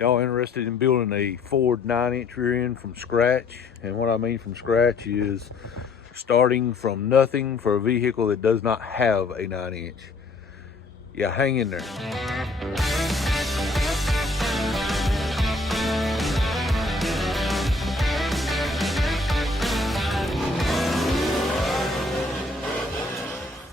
Y'all interested in building a Ford 9-inch rear end from scratch? And what I mean from scratch is starting from nothing for a vehicle that does not have a 9-inch. Yeah, hang in there.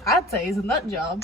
I'd say it's a nut job.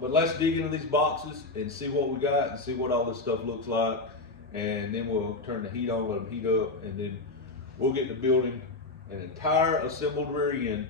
But let's dig into these boxes and see what we got and see what all this stuff looks like. And then we'll turn the heat on, let them heat up, and then we'll get to building an entire assembled rear end,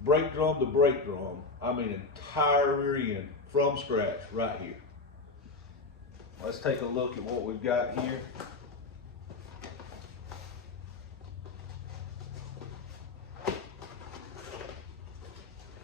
brake drum to brake drum. I mean entire rear end from scratch right here. Let's take a look at what we've got here.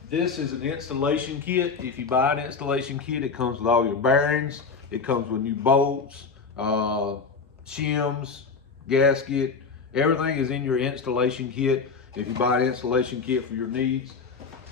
This is an installation kit. If you buy an installation kit, it comes with all your bearings. It comes with new bolts, shims, gasket. Everything is in your installation kit. If you buy an installation kit for your needs,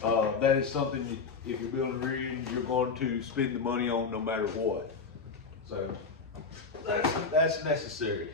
that is something that if you're building rear end, you're going to spend the money on no matter what. So that's necessary.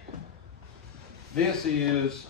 This is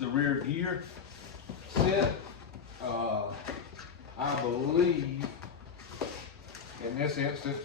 the rear gear set. I believe in this instance,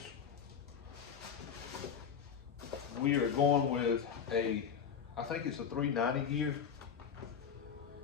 we are going with I think it's a 390 gear,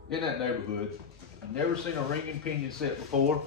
in that neighborhood. I've never seen a ring and pinion set before.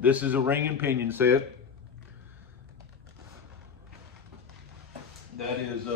This is a ring and pinion set. That is,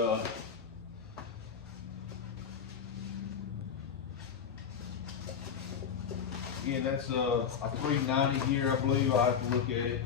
again, that's a 390 here, I believe. I have to look at it.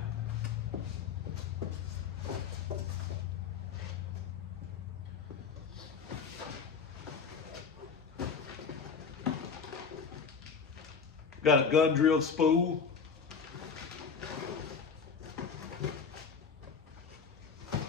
Got a gun drilled spool.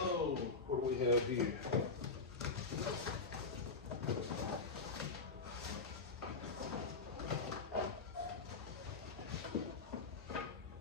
Oh, what do we have here?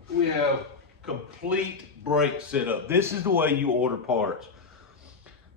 We have complete brake setup. This is the way you order parts.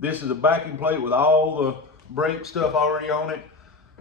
This is a backing plate with all the brake stuff already on it,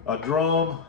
a drum,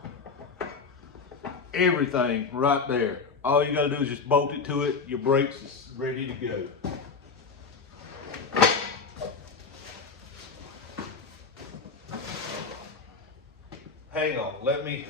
everything right there. All you gotta do is just bolt it to it. Your brakes is ready to go. Hang on, let me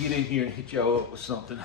get in here and hit y'all up with something.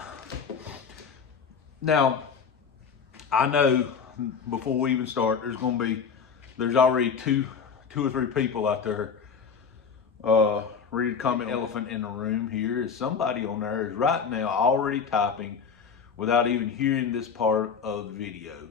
Now, I know before we even start, there's already two or three people out there ready to comment. Elephant in the room here is somebody on there is right now already typing without even hearing this part of the video.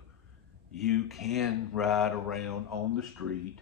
You can ride around on the street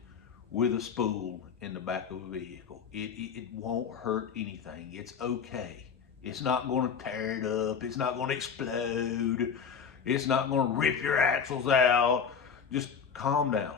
with a spool in the back of a vehicle. It won't hurt anything. It's okay. It's not going to tear it up. It's not going to explode. It's not going to rip your axles out. Just calm down.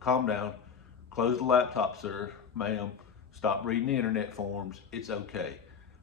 Calm down. Close the laptop, sir, ma'am. Stop reading the internet forums. It's okay.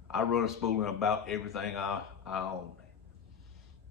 I run a spool in about everything I own.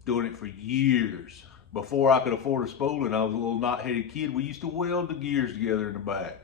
Doing it for years. Before I could afford a spool and I was a little knot-headed kid, we used to weld the gears together in the back.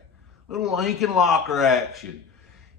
Little Lincoln locker action.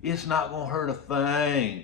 It's not going to hurt a thing.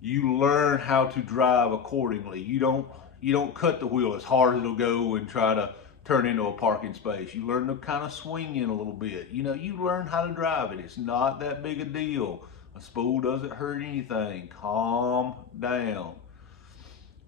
You learn how to drive accordingly. You don't cut the wheel as hard as it'll go and try to turn into a parking space. You learn to kind of swing in a little bit. You know, you learn how to drive it. It's not that big a deal. A spool doesn't hurt anything. Calm down.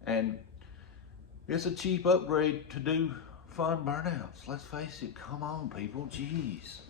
And it's a cheap upgrade to do fun burnouts. Let's face it. Come on, people. Jeez.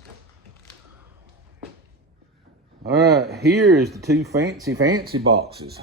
All right, here is the two fancy boxes.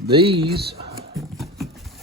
These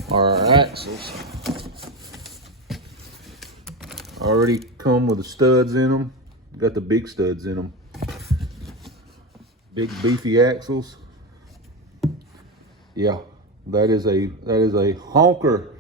are our axles. Already come with the studs in them. Got the big studs in them. Big beefy axles. Yeah, that is a honker,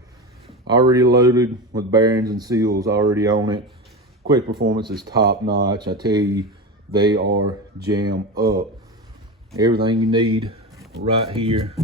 already loaded with bearings and seals already on it. Quick performance is top notch. I tell you, they are jam up. Everything you need right here.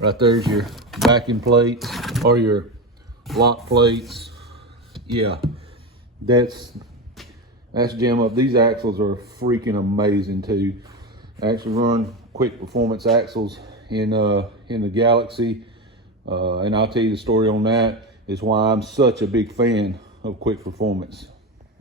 Right there's your vacuum plates or your lock plates. Yeah, that's jam up. These axles are freaking amazing too. I actually run quick performance axles in the Galaxy, and I'll tell you the story on that. Is why I'm such a big fan of quick performance.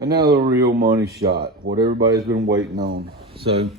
And now the real money shot, what everybody's been waiting on. So,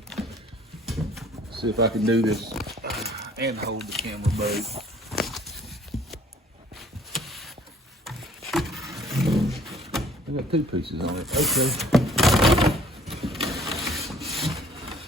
see if I can do this and hold the camera boat. I got 2 pieces on it. Okay.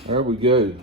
There we go.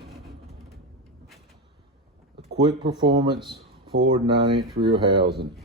A quick performance Ford 9-inch rear housing.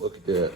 Look at that.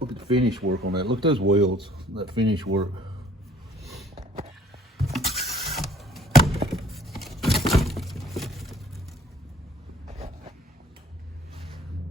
Look at the finish work on that. Look at those wheels, that finish work.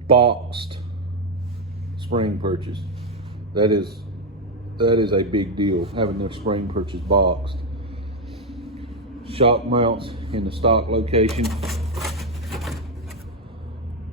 Boxed spring purchase. That is a big deal, having their spring purchase boxed. Shock mounts in the stock location.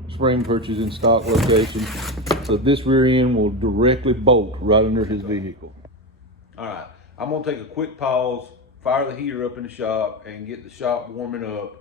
Spring purchase in stock location. So this rear end will directly bolt right under his vehicle. All right, I'm gonna take a quick pause, fire the heater up in the shop, and get the shop warming up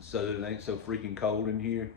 so that it ain't so freaking cold in here,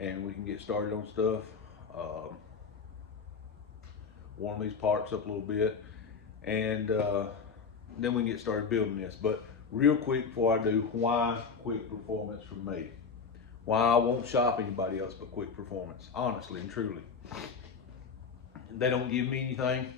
and we can get started on stuff. Warm these parts up a little bit, and then we can get started building this. But real quick before I do, why quick performance from me? Why I won't shop anybody else but quick performance, honestly and truly. They don't give me anything.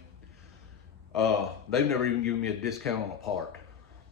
They've never even given me a discount on a part.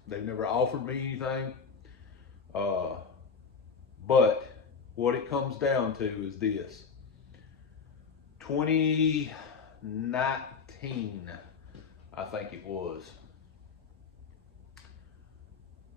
They've never offered me anything. But what it comes down to is this. 2019, I think it was.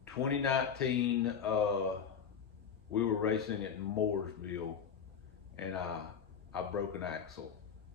2019, we were racing at Mooresville, and I broke an axle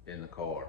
in the car.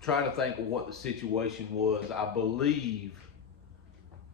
Trying to think of what the situation was. I believe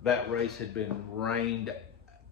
that race had been rained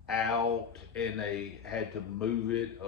out and they had to move it.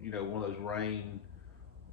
You know, one of those rain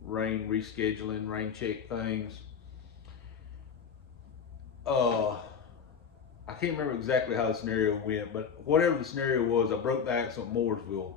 rescheduling, rain check things. I can't remember exactly how the scenario went, but whatever the scenario was, I broke the axle at Mooresville,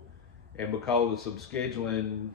and because of some scheduling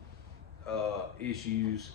issues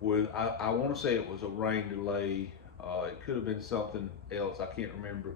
with, I want to say it was a rain delay. It could have been something else. I can't remember.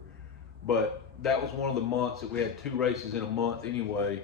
But that was one of the months that we had 2 races in a month anyway.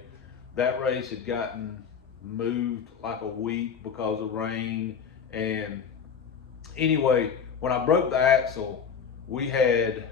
That race had gotten moved like a week because of rain. And anyway, when I broke the axle, we had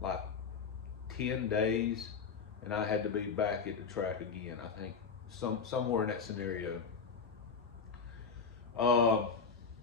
like 10 days, and I had to be back at the track again. I think somewhere in that scenario.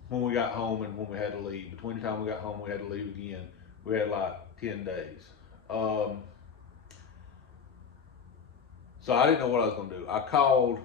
When we got home and when we had to leave, between the time we got home, we had to leave again. We had like 10 days. So I didn't know what I was gonna do. I called.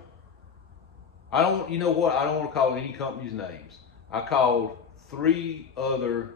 You know what? I don't want to call any company's names. I called 3 other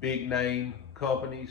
big name companies.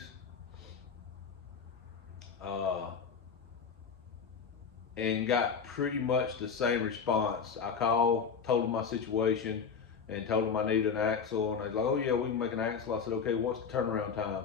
And got pretty much the same response. I called, told them my situation, and told them I needed an axle, and they was like, "Oh yeah, we can make an axle." I said, "Okay, what's the turnaround time?"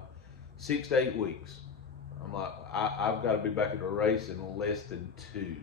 6 to 8 weeks. I'm like, I've got to be back at the race in less than 2.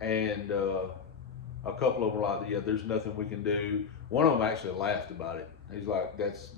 And a couple of them were like, "Yeah, there's nothing we can do." One of them actually laughed about it. He's like, "That's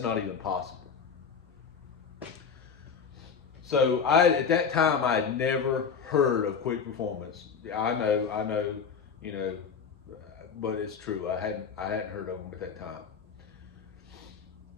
not even possible." So at that time, I had never heard of quick performance. I know, you know, but it's true. I hadn't heard of them at that time.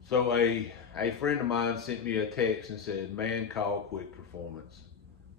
So a friend of mine sent me a text and said, "Man, call quick performance."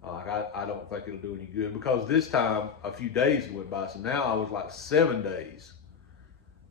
I don't think it'll do any good, because this time a few days went by. So now I was like 7 days.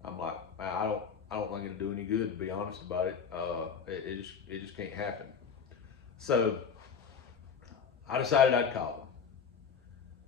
I'm like, I don't think it'll do any good, to be honest about it. It just can't happen. So I decided I'd call him.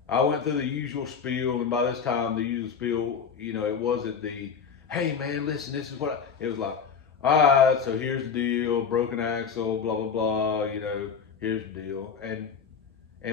I went through the usual spiel, and by this time, the usual spiel, you know, it wasn't the, hey man, listen, this is what it was like. All right, so here's the deal, broken axle, blah blah blah. You know, here's the deal. And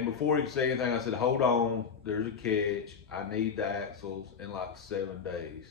before he could say anything, I said, hold on, there's a catch. I need the axles in like 7 days.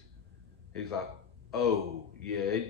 He's like, oh yeah,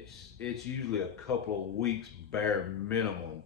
it's usually a couple of weeks bare minimum.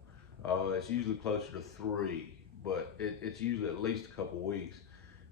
It's usually closer to 3, but it's usually at least a couple of weeks.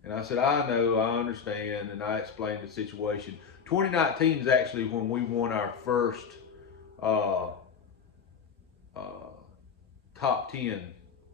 And I said, I know, I understand, and I explained the situation. 2019 is actually when we won our first uh, uh, top 10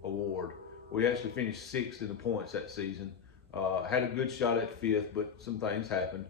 award. We actually finished 6th in the points that season. Had a good shot at 5th, but some things happened.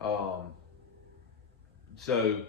Um, so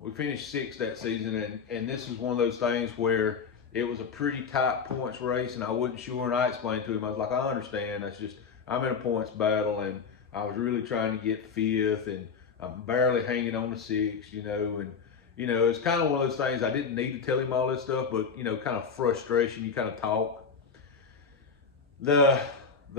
we finished 6th that season, and this is one of those things where it was a pretty tight points race, and I wasn't sure. And I explained to him, I was like, I understand. That's just I'm in a points battle, and I was really trying to get 5th, and I'm barely hanging on to 6th, you know, and you know, it's kind of one of those things. I didn't need to tell him all this stuff, but you know, kind of frustration. You kind of talk. The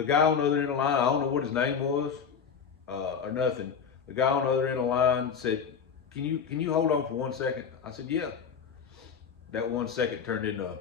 guy on the other end of the line, I don't know what his name was or nothing. The guy on the other end of the line said, "Can you hold on for 1 second?" I said, "Yeah." That 1 second turned into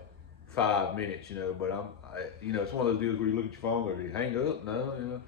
5 minutes, you know. But you know, it's one of those deals where you look at your phone, or do you hang up? No, you know.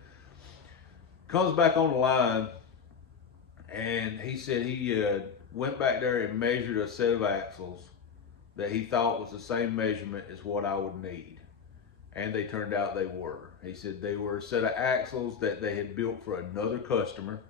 Comes back on the line, and he said he went back there and measured a set of axles that he thought was the same measurement as what I would need. And they turned out they were. He said they were a set of axles that they had built for another customer.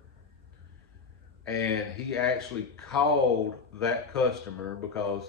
And he actually called that customer because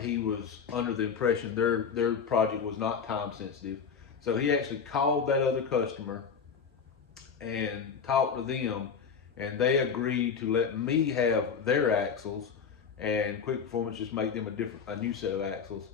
he was under the impression their project was not time sensitive. So he actually called that other customer and talked to them, and they agreed to let me have their axles, and Quick Performance just make them a new set of axles.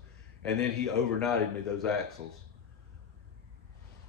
And then he overnighted me those axles.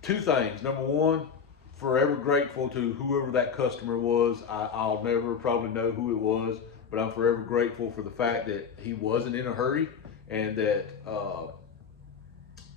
2 things. Number one, forever grateful to whoever that customer was. I'll never probably know who it was, but I'm forever grateful for the fact that he wasn't in a hurry, and that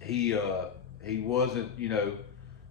he wasn't, you know,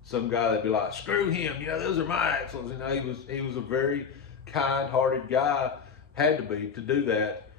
some guy that'd be like, screw him, you know, those are my axles. You know, he was a very kind-hearted guy, had to be, to do that.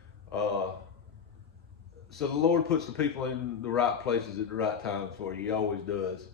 So the Lord puts the people in the right places at the right times for you. He always does.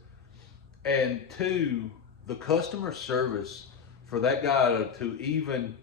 And 2, the customer service for that guy to even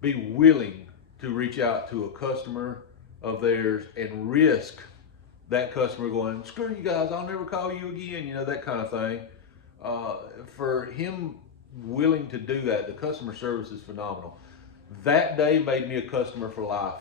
be willing to reach out to a customer of theirs and risk that customer going, screw you guys, I'll never call you again, you know, that kind of thing. For him willing to do that, the customer service is phenomenal. That day made me a customer for life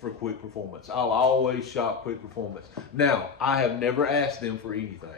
for Quick Performance. I'll always shop Quick Performance. Now, I have never asked them for anything.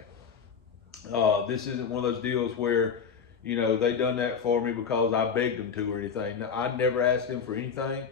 This isn't one of those deals where, you know, they done that for me because I begged them to or anything. I never asked them for anything.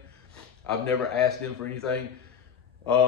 I've never asked them for anything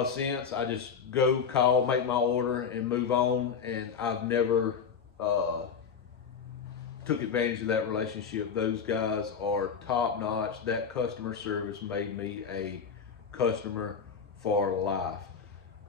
since. I just go, call, make my order, and move on. And I've never took advantage of that relationship. Those guys are top notch. That customer service made me a customer for life.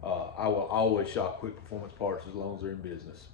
I will always shop Quick Performance parts as long as they're in business.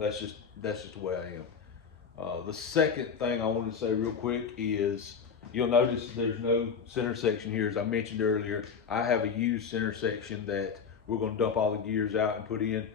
That's just the way I am. The second thing I wanted to say real quick is, you'll notice there's no center section here. As I mentioned earlier, I have a used center section that we're going to dump all the gears out and put in.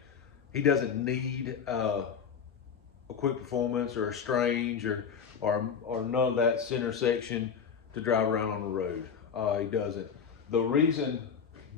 He doesn't need a Quick Performance or a Strange or none of that center section to drive around on the road. He doesn't. The reason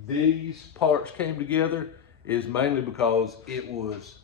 these parts came together is mainly because it was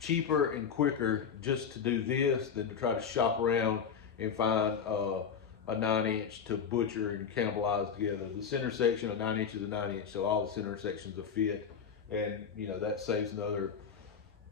cheaper and quicker just to do this than to try to shop around and find a 9-inch to butcher and cannibalize together. The center section, a 9-inch is a 9-inch, so all the center sections will fit, and you know that saves another,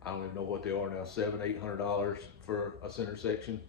I don't even know what they are now, $700-800 for a center section.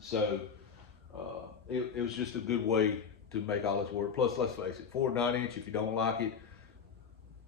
So it was just a good way to make all this work. Plus, let's face it, for a 9-inch, if you don't like it,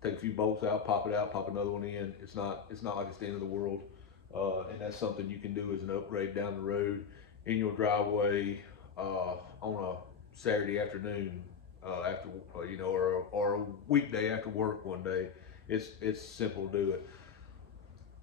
take a few bolts out, pop it out, pop another one in. It's not like it's the end of the world. And that's something you can do as an upgrade down the road in your driveway on a Saturday afternoon. after you know, or a weekday after work one day. It's simple to do it.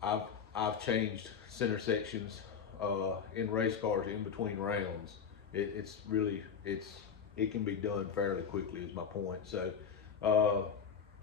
I've changed center sections in race cars in between rounds. It's really it can be done fairly quickly is my point. So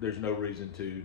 there's no reason to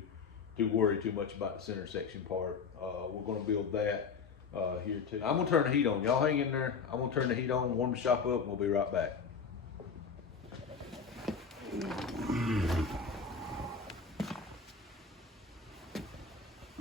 worry too much about the center section part. We're going to build that here too. I'm gonna turn the heat on. Y'all hang in there. I'm gonna turn the heat on, warm the shop up, and we'll be right back.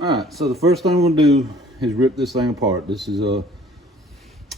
Alright, so the first thing we're gonna do is rip this thing apart. This is a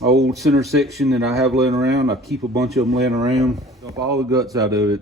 old center section that I have laying around. I keep a bunch of them laying around. Dump all the guts out of it,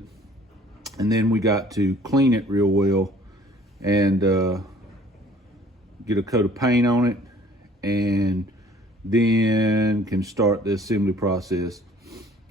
and then we got to clean it real well and get a coat of paint on it, and then can start the assembly process.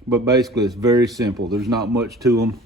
But basically it's very simple. There's not much to them.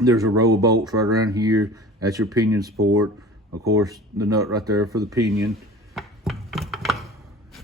There's a row of bolts right around here. That's your pinion support. Of course, the nut right there for the pinion.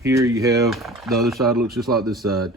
Here you have, the other side looks just like this side.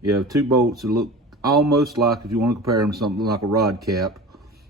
You have two bolts that look almost like, if you want to compare them to something like a rod cap,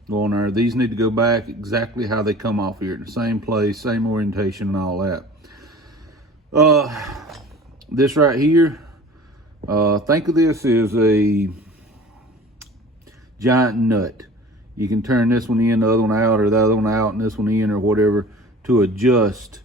go on there. These need to go back exactly how they come off here, in the same place, same orientation and all that. This right here, think of this as a giant nut. You can turn this one in, the other one out, or the other one out and this one in, or whatever, to adjust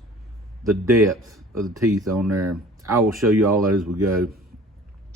the depth of the teeth on there. I will show you all that as we go,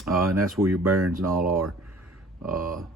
and that's where your bearings and all are.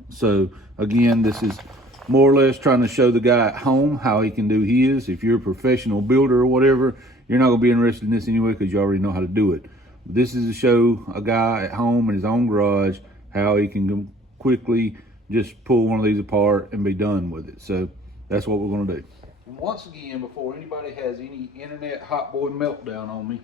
So again, this is more or less trying to show the guy at home how he can do his. If you're a professional builder or whatever, you're not gonna be interested in this anyway because you already know how to do it. This is to show a guy at home in his own garage how he can quickly just pull one of these apart and be done with it. So that's what we're gonna do. And once again, before anybody has any internet hot boy meltdown on me,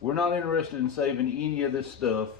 we're not interested in saving any of this stuff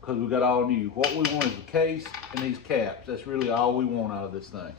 because we got all new. What we want is the case and these caps. That's really all we want out of this thing.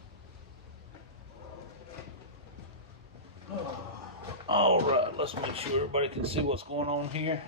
All right, let's make sure everybody can see what's going on here.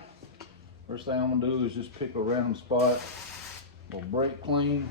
First thing I'm gonna do is just pick a random spot. We'll brake clean.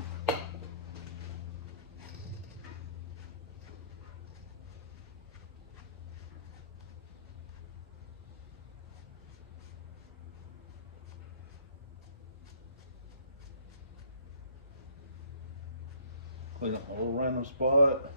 Clean up a little random spot.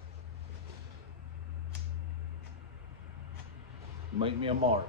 Make me a mark.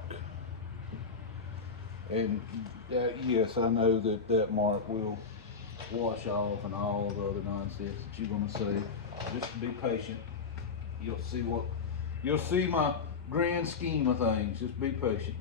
And that, yes, I know that that mark will wash off and all the other nonsense that you're gonna say. Just be patient. You'll see my grand scheme of things. Just be patient.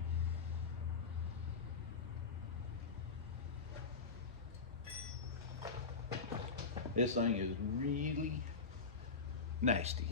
This thing is really nasty.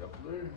Up there.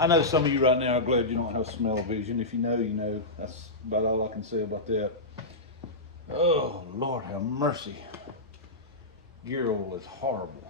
I know some of you right now are glad you don't have smell-o-vision. If you know, you know. That's about all I can say about that. Oh, Lord have mercy. Gear oil is horrible.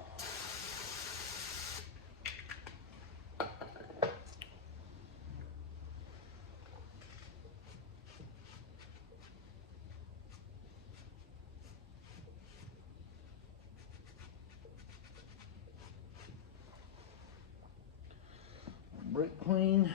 Brake clean.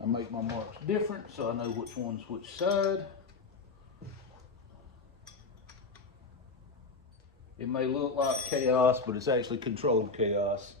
I make my marks different so I know which one's which side. It may look like chaos, but it's actually controlled chaos.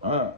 All right.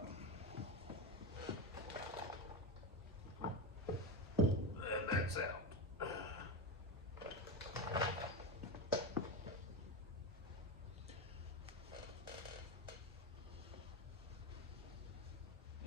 And that's out.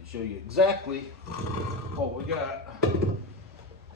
and show you exactly what we got. To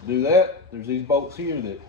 do that, there's these bolts here that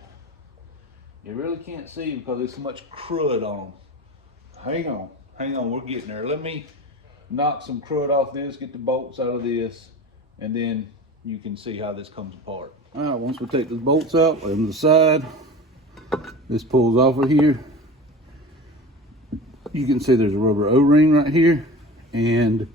you really can't see because there's so much crud on them. Hang on, we're getting there. Let me knock some crud off this, get the bolts out of this, and then you can see how this comes apart. All right, once we take the bolts out, lay them to the side. This pulls off of here. You can see there's a rubber O-ring right here, and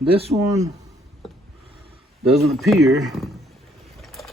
this one doesn't appear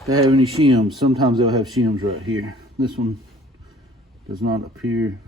to have any shims. Sometimes they'll have shims right here. This one does not appear.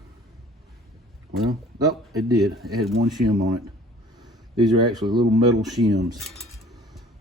Well, oh, it did. It had one shim on it. These are actually little metal shims.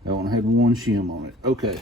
That one had one shim on it. Okay,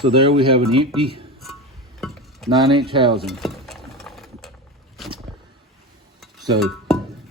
so there we have an empty 9-inch housing. So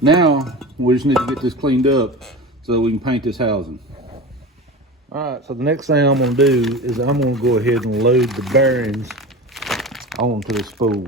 now we just need to get this cleaned up so we can paint this housing. All right, so the next thing I'm gonna do is I'm gonna go ahead and load the bearings onto the spool.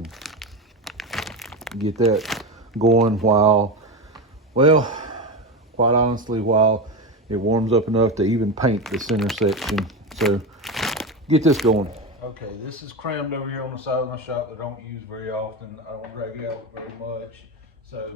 Get that going while, well, quite honestly, while it warms up enough to even paint the center section. So get this going. Okay, this is crammed over here on the side of my shop that I don't use very often. I don't drag it out very much. So,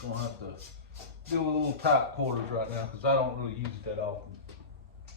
gonna have to do a little tight quarters right now because I don't really use it that often.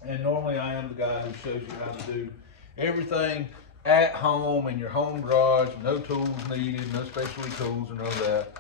And normally I am the guy who shows you how to do everything at home in your home garage. No tools needed, no specialty tools or none of that.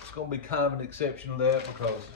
It's gonna be kind of an exception to that because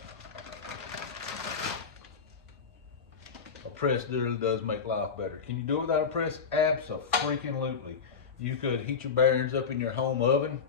a press really does make life better. Can you do it without a press? Abso-freaking-lutely. You could heat your bearings up in your home oven,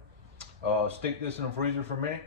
stick this in a freezer for a minute,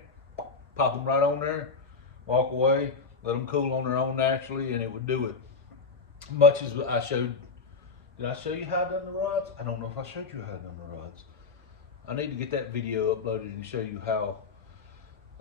pop them right on there, walk away, let them cool on their own naturally, and it would do it. Much as I showed. Did I show you how I done the rods? I don't know if I showed you how I done the rods. I need to get that video uploaded and show you how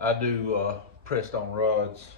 I do pressed on rods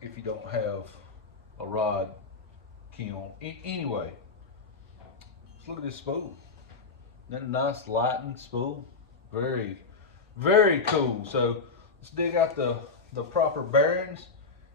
if you don't have a rod kiln. Anyway, let's look at this spool. Isn't that a nice lightened spool? Very, very cool. So let's dig out the proper bearings,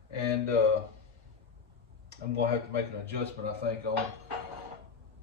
and I'm gonna have to make an adjustment, I think, on.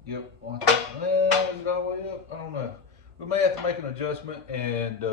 Yep, is it all the way up? I don't know. We may have to make an adjustment and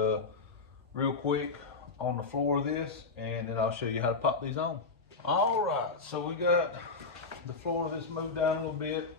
real quick on the floor of this, and then I'll show you how to pop these on. All right, so we got the floor of this moved down a little bit.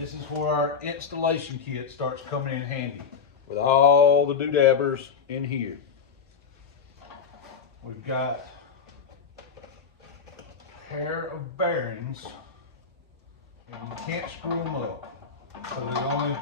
This is where our installation kit starts coming in handy with all the doodabbers in here. We've got a pair of bearings, and you can't screw them up. So there's only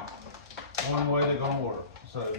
one way they're gonna work. So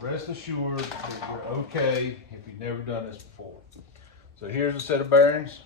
rest assured that you're okay if you've never done this before. So here's a set of bearings.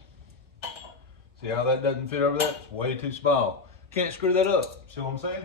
See how that doesn't fit over there? It's way too small. Can't screw that up. See what I'm saying?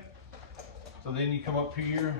So then you come up here,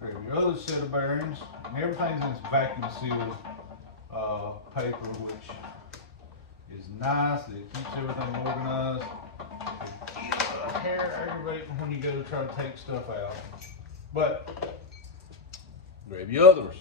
grab your other set of bearings, and everything's in this vacuum sealed paper, which is nice. It keeps everything organized. It's hair aggravating when you go to try to take stuff out. But grab your others.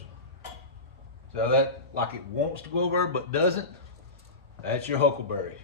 See how that, like it wants to go over but doesn't? That's your huckleberry.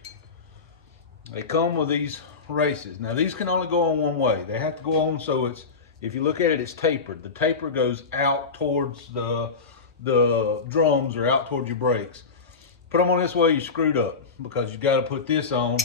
They come with these races. Now these can only go on one way. They have to go on so it's, if you look at it, it's tapered. The taper goes out towards the drums or out towards your brakes. Put them on this way, you're screwed up because you got to put this on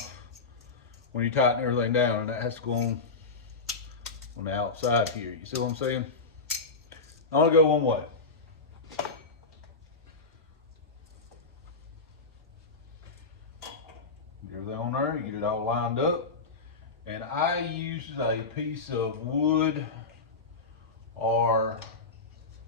when you tighten everything down, and that has to go on the outside here. You see what I'm saying? I only go one way. Get everything on there, you get it all lined up. And I use a piece of wood or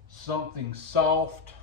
something soft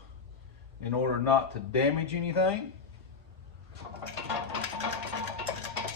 in order not to damage anything.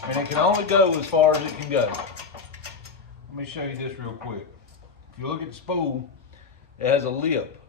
And it can only go as far as it can go. Let me show you this real quick. If you look at the spool, it has a lip.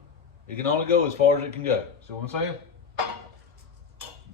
It can only go as far as it can go. See what I'm saying?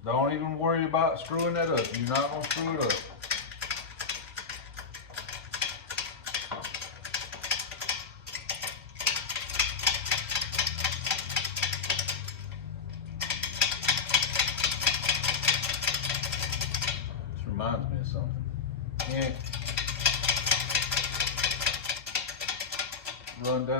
Don't even worry about screwing that up. You're not going to screw it up.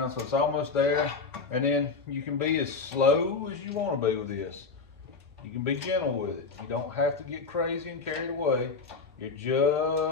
down so it's almost there. And then you can be as slow as you want to be with this. You can be gentle with it. You don't have to get crazy and carried away. You're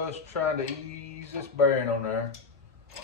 just trying to ease this bearing on there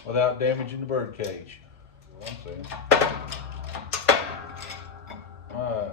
without damaging the bird cage. Alright,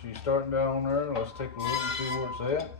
she's starting down on there. Let's take a look and see where it's at.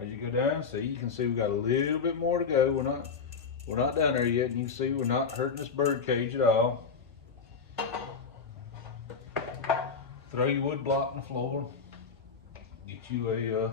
As you go down, see, you can see we got a little bit more to go. We're not down there yet, and you can see we're not hurting this bird cage at all. Throw your wood block on the floor. Get you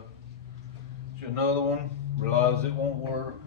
another one. Realize it won't work.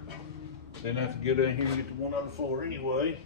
Then have to go down here and get the one on the floor anyway.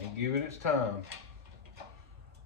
And give it its time.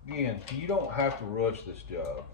Again, you don't have to rush this job.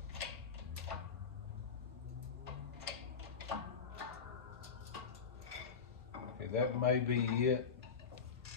Okay, that may be it.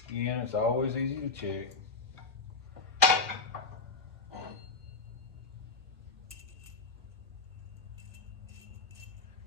Again, it's always easy to check.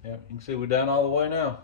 Yep, you can see we're down all the way now.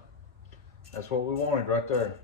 That's what we wanted right there.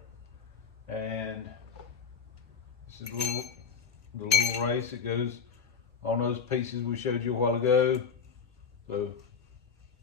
And this is the little race that goes on those pieces we showed you a while ago. So,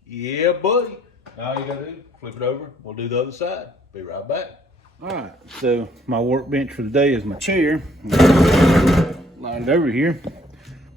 yeah, buddy. Now all you gotta do, flip it over. We'll do the other side. Be right back. All right, so my workbench for the day is my chair. Line it over here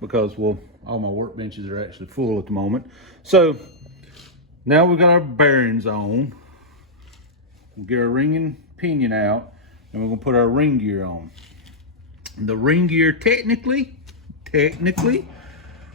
because, well, all my workbenches are actually full at the moment. So now we've got our bearings on. We'll get our ring and pinion out, and we're gonna put our ring gear on. The ring gear technically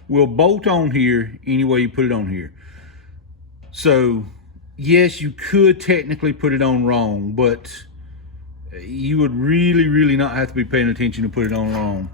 will bolt on here any way you put it on here. So yes, you could technically put it on wrong, but you would really not have to be paying attention to put it on wrong.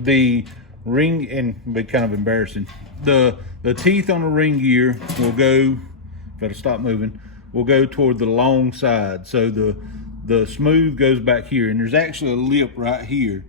The ring, and it'd be kind of embarrassing, the teeth on the ring gear will go, if it'll stop moving, will go toward the long side. So the smooth goes back here, and there's actually a lip right here.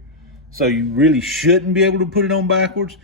So you really shouldn't be able to put it on backwards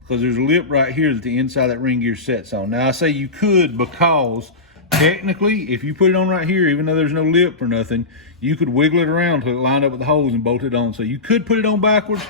because there's a lip right here that the inside of that ring gear sets on. Now I say you could because technically if you put it on right here, even though there's no lip or nothing, you could wiggle it around till it lined up with the holes and bolt it on. So you could put it on backwards,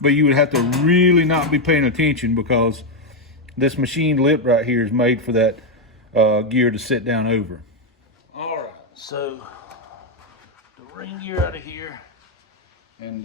but you would have to really not be paying attention because this machined lip right here is made for that gear to sit down over. All right, so the ring gear out of here, and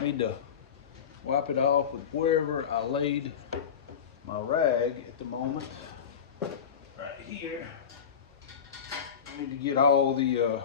need to wipe it off with wherever I laid my rag at the moment. Right here. I need to get all the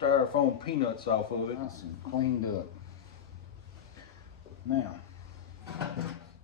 styrofoam peanuts off of it. Nice and cleaned up.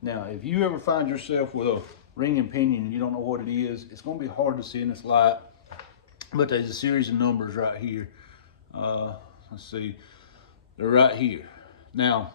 Now, if you ever find yourself with a ring and pinion and you don't know what it is, it's going to be hard to see in this light. But there's a series of numbers right here. Let's see. They're right here. Now,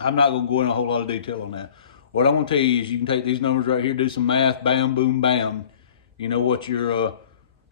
I'm not going to go into a whole lot of detail on that. What I'm going to tell you is you can take these numbers right here, do some math, bam, boom, bam. You know what your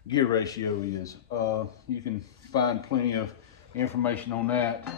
gear ratio is. You can find plenty of information on that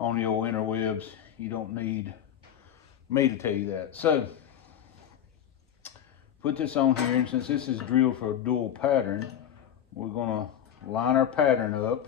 on the old interwebs. You don't need me to tell you that. So, put this on here, and since this is drilled for a dual pattern, we're going to line our pattern up.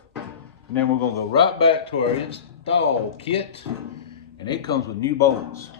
And then we're going to go right back to our install kit, and it comes with new bolts.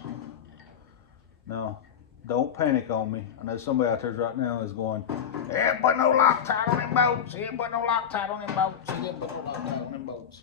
Now, don't panic on me. I know somebody out there right now is going, he didn't put no Loctite on them bolts. He didn't put no Loctite on them bolts. He didn't put no Loctite on them bolts.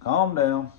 Calm down.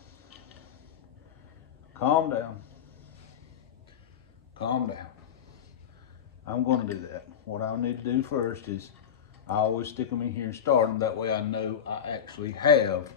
Calm down. Calm down. I'm going to do that. What I need to do first is I always stick them in here and start them. That way I know I actually have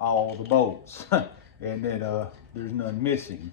all the bolts and that there's none missing.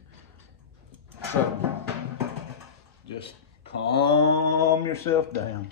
So just calm yourself down.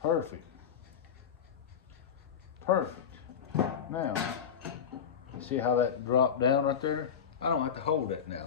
Perfect. Perfect. Now, see how that dropped down right there? I don't have to hold that now.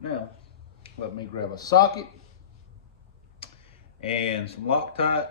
Now, let me grab a socket and some Loctite.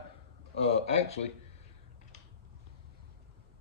Actually,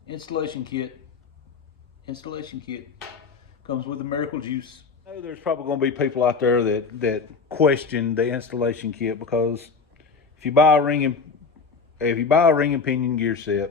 installation kit. Installation kit comes with a miracle juice. I know there's probably going to be people out there that question the installation kit, because if you buy a ring and pinion gear set,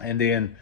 and then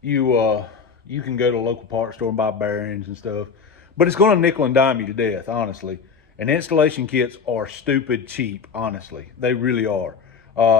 you can go to a local parts store and buy bearings and stuff, but it's going to nickel and dime you to death, honestly. And installation kits are stupid cheap, honestly. They really are.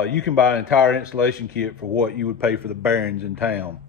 You can buy an entire installation kit for what you would pay for the bearings in town.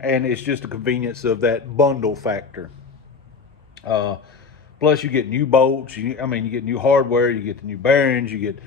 And it's just a convenience of that bundle factor. Plus you get new bolts, you get new hardware, you get the new bearings, you get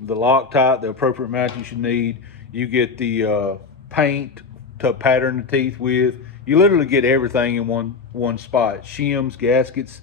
the Loctite, the appropriate amount you should need. You get the paint to pattern the teeth with. You literally get everything in one spot. Shims, gaskets,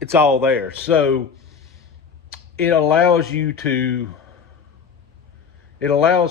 it's all there. So it allows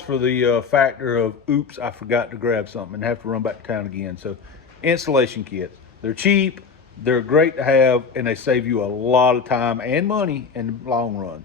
for the factor of, oops, I forgot to grab something, and have to run back to town again. So installation kits, they're cheap, they're great to have, and they save you a lot of time and money in the long run.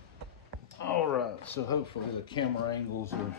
All right, so hopefully the camera angles are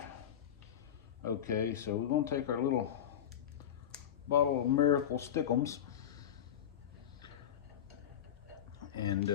okay. So we're gonna take our little bottle of Miracle Stick'ems, and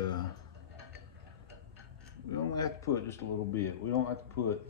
we only have to put just a little bit. We don't have to put,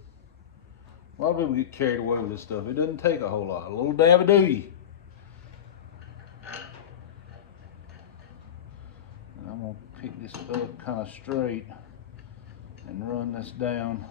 a lot of people get carried away with this stuff. It doesn't take a whole lot. A little dab of duty. And I'm gonna pick this up kind of straight and run this down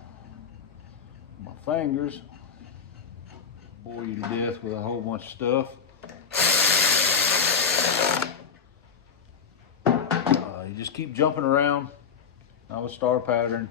my fingers. Bore you to death with a whole bunch of stuff. You just keep jumping around. I was star pattern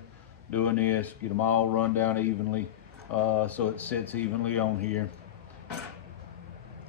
doing this, get them all run down evenly, so it sits evenly on here,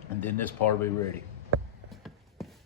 and then this part will be ready.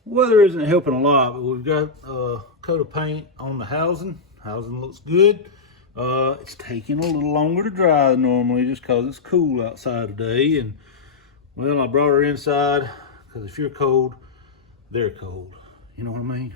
Weather isn't helping a lot, but we've got a coat of paint on the housing. Housing looks good. It's taking a little longer to dry than normally, just because it's cool outside today. And well, I brought her inside because if you're cold, they're cold. You know what I mean?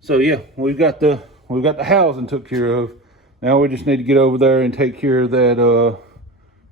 So yeah, we've got the housing took care of. Now we just need to get over there and take care of that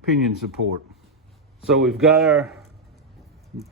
pinion support. So we've got our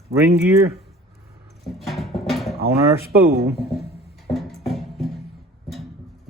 ring gear on our spool.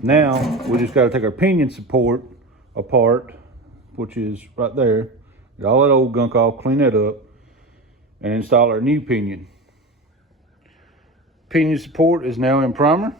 Now we just got to take our pinion support apart, which is right there. Get all that old gunk off, clean that up, and install our new pinion. Pinion support is now in primer.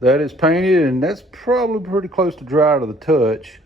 That is painted, and that's probably pretty close to dry to the touch,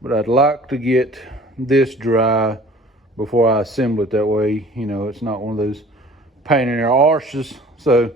but I'd like to get this dry before I assemble it. That way, you know, it's not one of those pain in the arses. So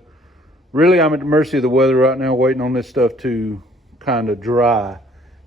really, I'm at the mercy of the weather right now, waiting on this stuff to kind of dry,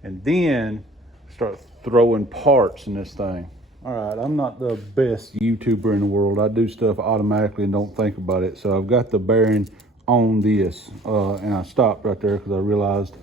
and then start throwing parts in this thing. All right, I'm not the best YouTuber in the world. I do stuff automatically and don't think about it. So I've got the bearing on this, and I stopped right there because I realized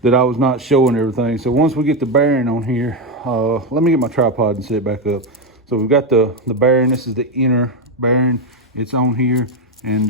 that I was not showing everything. So once we get the bearing on here, let me get my tripod and set it back up. So we've got the bearing. This is the inner bearing. It's on here and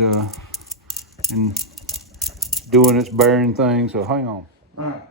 doing its bearing thing. So hang on. All right,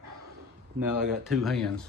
now I got two hands.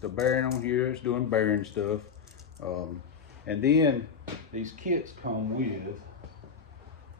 The bearing on here is doing bearing stuff, and then these kits come with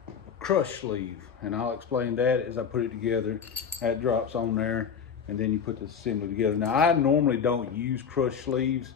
a crush sleeve, and I'll explain that as I put it together. That drops on there, and then you put the assembly together. Now I normally don't use crush sleeves,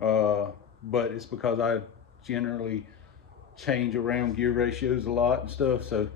but it's because I generally change around gear ratios a lot and stuff. So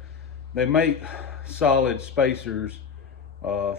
they make solid spacers,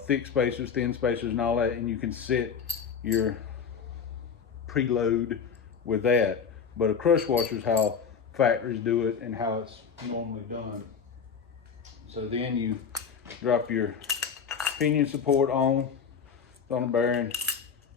thick spacers, thin spacers, and all that, and you can set your preload with that. But a crush washer is how factories do it and how it's normally done. So then you drop your pinion support on the bearing,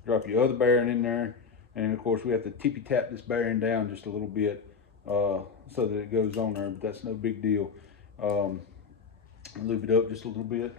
drop your other bearing in there, and of course we have to tippy tap this bearing down just a little bit so that it goes on there, but that's no big deal. Loop it up just a little bit,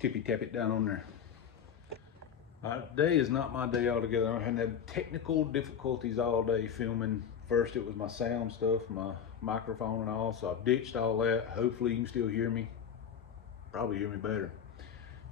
tippy tap it down on there. Today is not my day altogether. I had technical difficulties all day filming. First it was my sound stuff, my microphone and all, so I've ditched all that. Hopefully you can still hear me. Probably hear me better.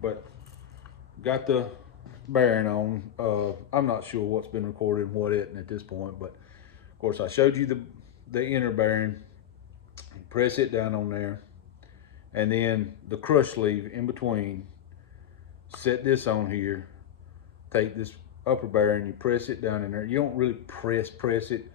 But got the bearing on. I'm not sure what's been recorded and what isn't at this point, but of course I showed you the inner bearing. Press it down on there, and then the crush sleeve in between. Set this on here. Take this upper bearing, you press it down in there. You don't really press it.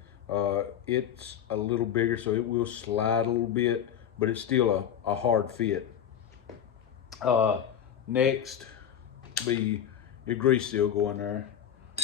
It's a little bigger, so it will slide a little bit, but it's still a hard fit. Next be your grease seal going there.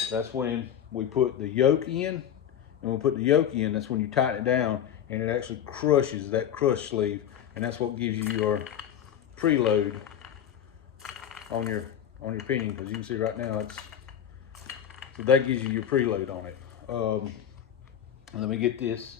That's when we put the yoke in, and we'll put the yoke in, that's when you tighten it down and it actually crushes that crush sleeve, and that's what gives you your preload on your pinion, because you can see right now so that gives you your preload on it. Let me get this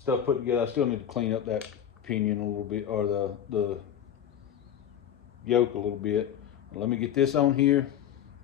stuff put together. I still need to clean up that pinion a little bit, or the yoke a little bit. Let me get this on here,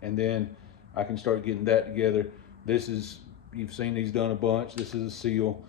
and then I can start getting that together. This is, you've seen these done a bunch. This is a seal.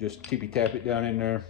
Just tippy tap it down in there.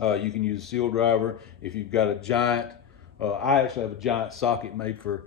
You can use a seal driver if you've got a giant. I actually have a giant socket made for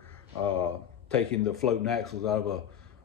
taking the floating axles out of a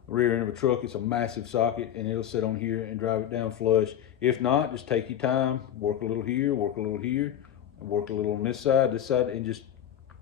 rear end of a truck. It's a massive socket, and it'll sit on here and drive it down flush. If not, just take your time, work a little here, work a little here, and work a little on this side, and just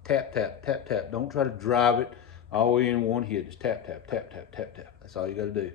tap, tap, tap, tap. Don't try to drive it all the way in one hit. Just tap, tap, tap, tap, tap, tap. That's all you got to do.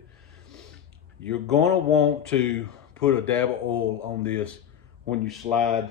You're gonna want to put a dab of oil on this when you slide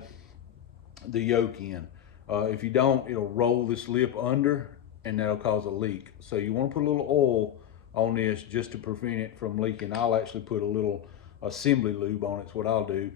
the yoke in. If you don't, it'll roll this lip under, and that'll cause a leak. So you want to put a little oil on this just to prevent it from leaking. I'll actually put a little assembly lube on it. It's what I'll do.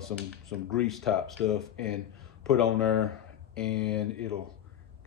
Some grease type stuff, and put on there, and it'll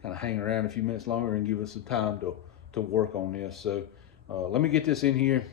kind of hang around a few minutes longer and give us the time to work on this. So let me get this in here.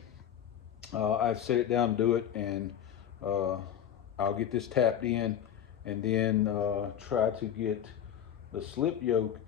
I've set it down to do it, and I'll get this tapped in, and then try to get the slip yoke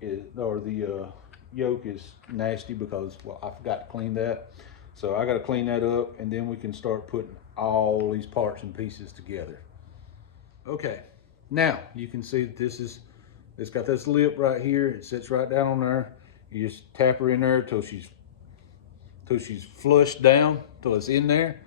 yoke is nasty because, well, I forgot to clean that. So I got to clean that up, and then we can start putting all these parts and pieces together. Okay, now you can see that it's got this lip right here. It sits right down on there. You just tap her in there till she's flushed down, till it's in there,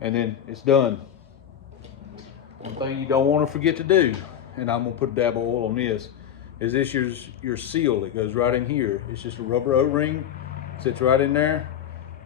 and then it's done. One thing you don't want to forget to do, and I'm gonna put a dab of oil on this, is this your seal that goes right in here. It's just a rubber O-ring, sits right in there.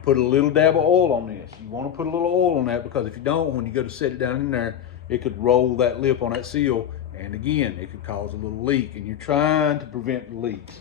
Put a little dab of oil on this. You want to put a little oil on that, because if you don't, when you go to set it down in there, it could roll that lip on that seal, and again, it could cause a little leak, and you're trying to prevent the leaks.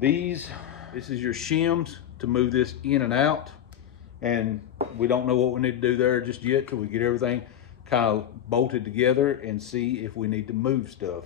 This is your shims to move this in and out, and we don't know what we need to do there just yet till we get everything kind of bolted together and see if we need to move stuff.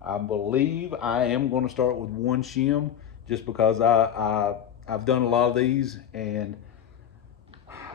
I believe I am going to start with one shim, just because I've done a lot of these, and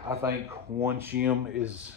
I think one shim is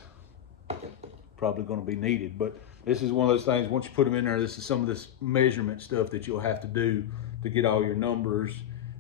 probably going to be needed. But this is one of those things, once you put them in there, this is some of this measurement stuff that you'll have to do to get all your numbers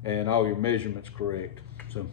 and all your measurements correct. So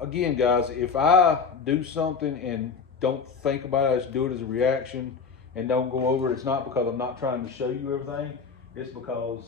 again, guys, if I do something and don't think about it, I just do it as a reaction and don't go over it, it's not because I'm not trying to show you everything. It's because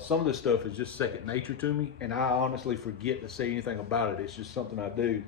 some of this stuff is just second nature to me, and I honestly forget to say anything about it. It's just something I do.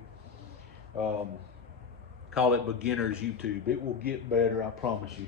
Call it beginner's YouTube. It will get better, I promise you.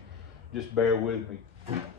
Just bear with me.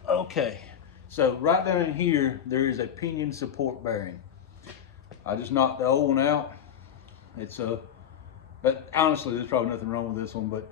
Okay, so right down in here, there is a pinion support bearing. I just knocked the old one out. But honestly, there's probably nothing wrong with this one, but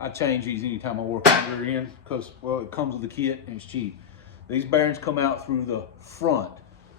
I change these anytime I work on the rear end, because, well, it comes with the kit and it's cheap. These bearings come out through the front.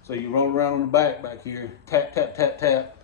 So you roll around on the back here, tap, tap, tap, tap,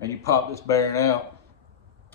and you pop this bearing out,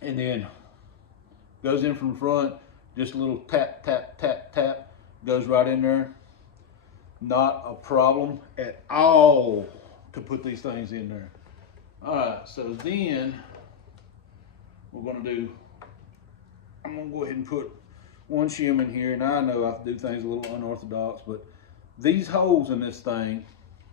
and then goes in from the front, just a little tap, tap, tap, tap, goes right in there. Not a problem at all to put these things in there. All right, so then we're gonna do, I'm gonna go ahead and put one shim in here. Now I know I do things a little unorthodox, but these holes in this thing,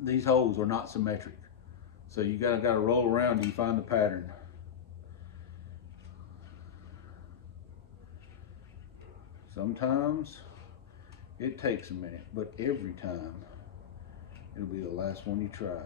these holes are not symmetric. So you gotta roll around till you find the pattern. Sometimes it takes a minute, but every time it'll be the last one you try.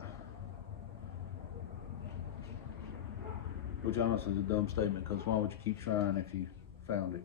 Which honestly is a dumb statement, because why would you keep trying if you found it?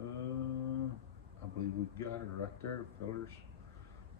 I believe we got it right there, fellas.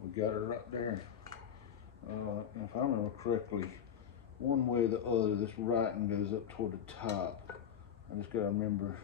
We got it right there. If I remember correctly, one way or the other, this writing goes up toward the top. I just gotta remember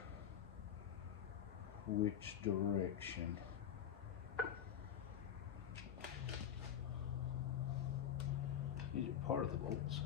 which direction. These are part of the bolts.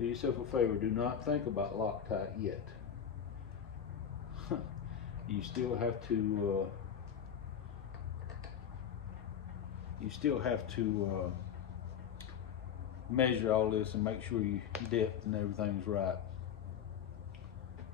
Do yourself a favor, do not think about Loctite yet. You still have to measure all this and make sure your depth and everything's right.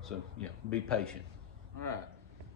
So yeah, be patient. All right,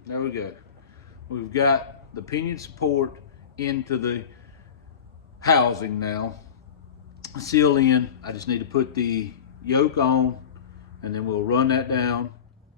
there we go. We've got the pinion support into the housing now. Seal in. I just need to put the yoke on, and then we'll run that down.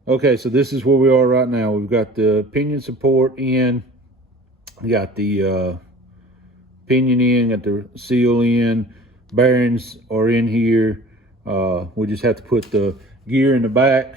Okay, so this is where we are right now. We've got the pinion support in. We got the pinion in, got the seal in. Bearings are in here. We just have to put the gear in the back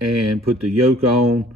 and put the yoke on.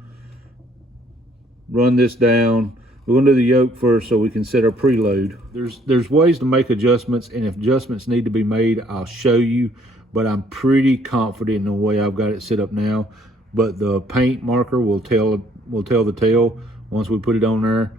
Run this down. We're gonna do the yoke first so we can set our preload. There's ways to make adjustments, and if adjustments need to be made, I'll show you, but I'm pretty confident in the way I've got it set up now. But the paint marker will tell the tale once we put it on there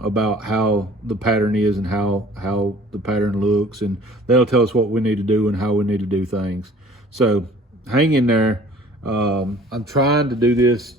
about how the pattern is and how the pattern looks, and that'll tell us what we need to do and how we need to do things. So hang in there. I'm trying to do this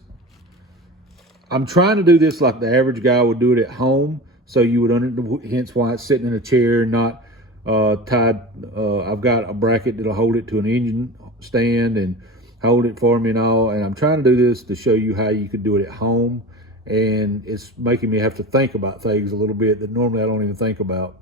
like the average guy would do it at home. So you would hence why it's sitting in a chair, not tied. I've got a bracket that'll hold it to an engine stand and hold it for me and all. And I'm trying to do this to show you how you could do it at home. And it's making me have to think about things a little bit that normally I don't even think about.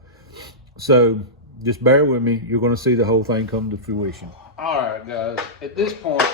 So just bear with me. You're going to see the whole thing come to fruition. All right, guys. At this point,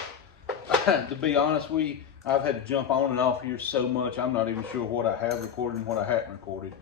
to be honest with you, I've had to jump on and off here so much, I'm not even sure what I have recorded and what I haven't recorded.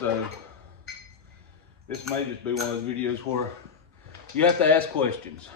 So this may just be one of those videos where you have to ask questions.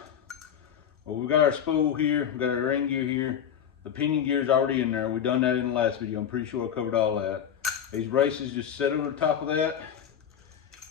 Well, we've got our spool here, we've got our ring gear here. The pinion gear is already in there. We've done that in the last video. I'm pretty sure I covered all that. These races just sit over the top of that.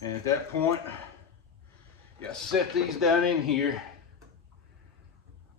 And at that point, you gotta set these down in here.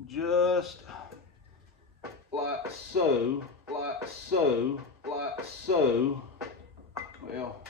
Just like so, like so, like so. Well,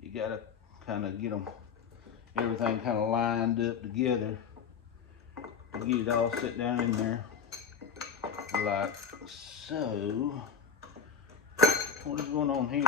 you gotta kind of get them, everything kind of lined up together to get it all set down in there. Like so. What is going on here?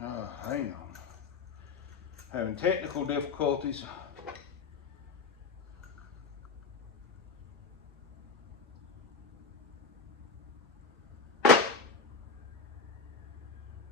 Hang on. Having technical difficulties.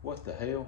What the hell?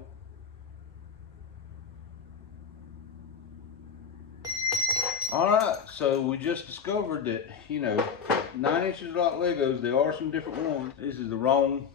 All right, so we just discovered that, 9 inches like Legos, there are some different ones. This is the wrong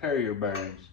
carrier bearings.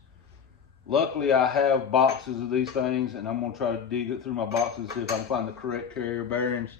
Luckily, I have boxes of these things, and I'm gonna try to dig it through my boxes to see if I can find the correct carrier bearings.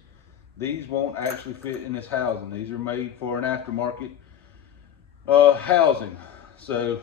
These won't actually fit in this housing. These are made for an aftermarket housing. So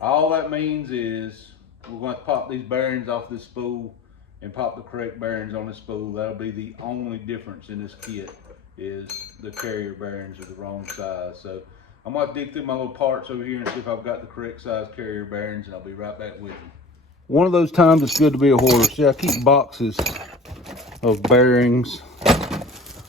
all that means is we're going to pop these bearings off this spool and pop the correct bearings on this spool. That'll be the only difference in this kit, is the carrier bearings are the wrong size. So I'm going to dig through my little parts over here and see if I've got the correct size carrier bearings, and I'll be right back with you. One of those times it's good to be a hoarder. See, I keep boxes of bearings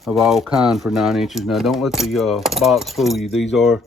of all kind for 9 inches. Now don't let the box fool you. These are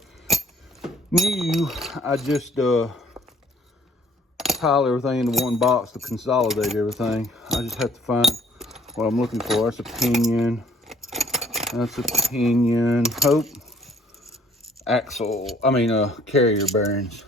new. I just pile everything into one box to consolidate everything. I just have to find what I'm looking for. That's a pinion. That's a pinion. Carrier bearings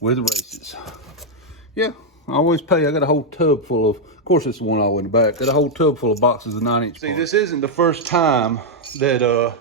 with races. Yeah, I always pay. I got a whole tub full of course it's the one all in the back. Got a whole tub full of boxes of 9-inch. See, this isn't the first time that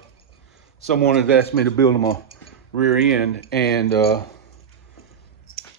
someone has asked me to build them a rear end and the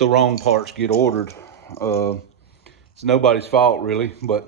wrong parts get ordered. It's nobody's fault really, but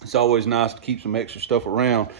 it's always nice to keep some extra stuff around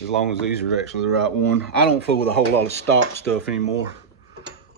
as long as these are actually the right one. I don't fool with a whole lot of stock stuff anymore.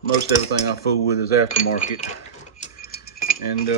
Most everything I fool with is aftermarket. And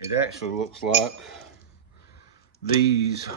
it actually looks like these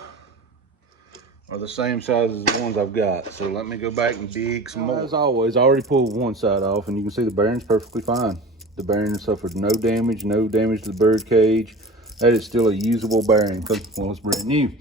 are the same size as the ones I've got. So let me go back and dig some more. As always, I already pulled one side off and you can see the bearing's perfectly fine. The bearing suffered no damage to the bird cage. That is still a usable bearing, well, it's brand new.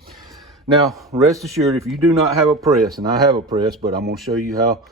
Now, rest assured, if you do not have a press, and I have a press, but I'm gonna show you how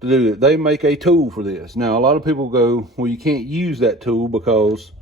to do it. They make a tool for this. Now, a lot of people go, well, you can't use that tool because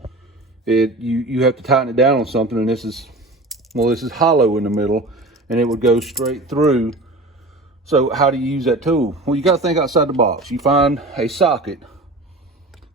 you have to tighten it down on something, and this is hollow in the middle, and it would go straight through. So how do you use that tool? Well, you got to think outside the box. You find a socket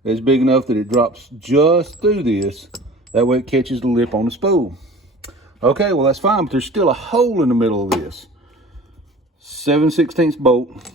that's big enough that it drops just through this. That way it catches the lip on the spool. Okay, well that's fine, but there's still a hole in the middle of this. 7/16 bolt.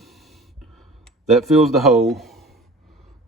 That fills the hole.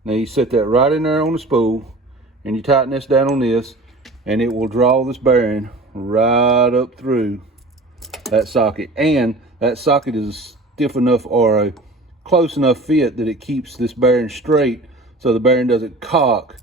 Now you set that right in there on the spool, and you tighten this down on this, and it will draw this bearing right up through that socket. And that socket is stiff enough or a close enough fit that it keeps this bearing straight so the bearing doesn't cock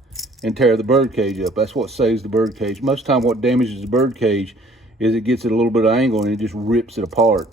and tear the bird cage up. That's what saves the bird cage. Most of the time what damages the bird cage is it gets it a little bit of angle and it just rips it apart.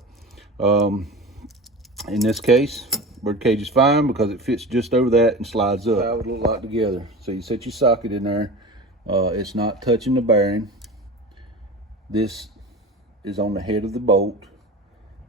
In this case, bird cage is fine because it fits just over that and slides up. How it would look like together. So you set your socket in there. It's not touching the bearing. This is on the head of the bolt.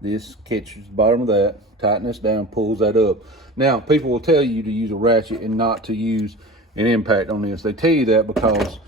This catches the bottom of that, tighten this down, pulls that up. Now, people will tell you to use a ratchet and not to use an impact on this. They tell you that because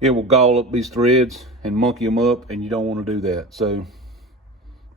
it will gall up these threads and monkey them up, and you don't want to do that. So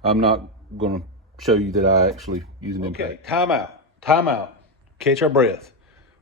I'm not going to show you that I actually use an impact. Okay, time out, catch our breath.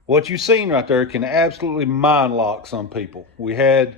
What you've seen right there can absolutely mind lock some people. We had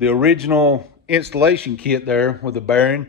the original installation kit there with the bearing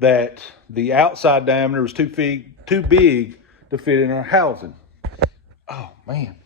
that the outside diameter was too big to fit in our housing. Oh man,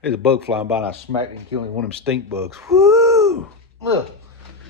there's a bug flying by and I smacked it and killed one of them stink bugs. Woo! Ugh.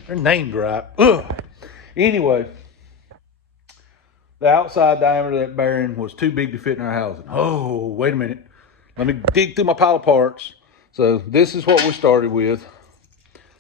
They're named right. Ugh. Anyway, the outside diameter of that bearing was too big to fit in our housing. Oh, wait a minute. Let me dig through my pile of parts. So this is what we started with.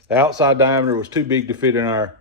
The outside diameter was too big to fit in our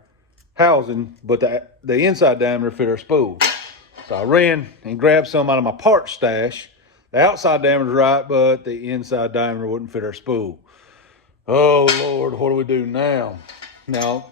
housing, but the inside diameter fit our spool. So I ran and grabbed some out of my parts stash. The outside diameter's right, but the inside diameter wouldn't fit our spool. Oh Lord, what do we do now? Now,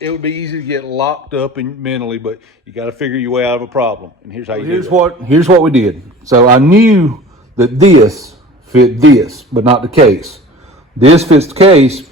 it would be easy to get locked up mentally, but you got to figure your way out of a problem. And here's how you do it. Here's what we did. So I knew that this fit this, but not the case. This fits the case,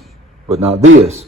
but not this.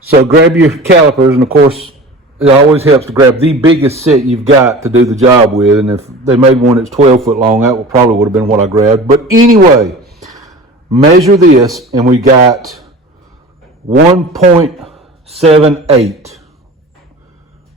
So grab your calipers, and of course, it always helps to grab the biggest set you've got to do the job with. And if they made one that's 12 foot long, that probably would have been what I grabbed. But anyway, measure this, and we got 1.78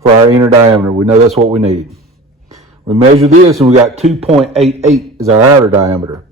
for our inner diameter. We know that's what we need. We measure this, and we got 2.88 as our outer diameter.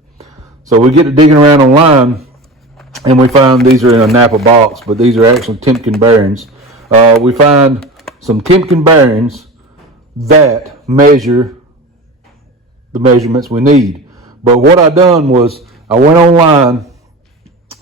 So we get to digging around online, and we find these are in a Napa box, but these are actually Timken bearings. We find some Timken bearings that measure the measurements we need. But what I done was I went online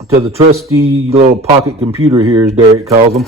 to the trusty little pocket computer here, as Derek calls them.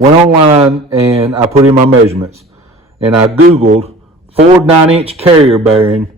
Went online and I put in my measurements. And I Googled Ford 9-inch carrier bearing,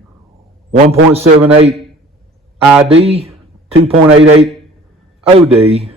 1.78 ID, 2.88 OD,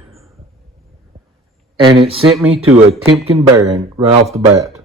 and it sent me to a Timken bearing right off the bat.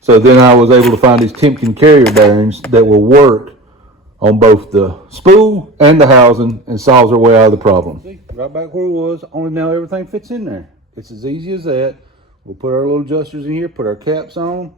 So then I was able to find these Timken carrier bearings that will work on both the spool and the housing and solves our way out of the problem. See, right back where it was, only now everything fits in there. It's as easy as that. We'll put our little adjusters in here, put our caps on.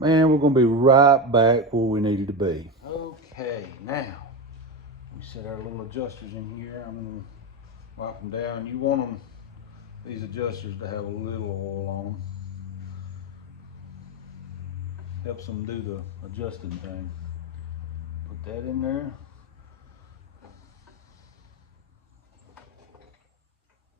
Man, we're gonna be right back where we needed to be. Okay, now, we set our little adjusters in here. I'm gonna wipe them down. You want them, these adjusters, to have a little oil on them. Helps them do the adjusting thing. Put that in there.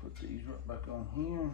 Put these right back on here.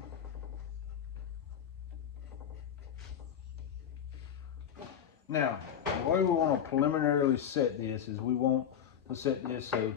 Now, the way we want to preliminarily set this is we want to set this so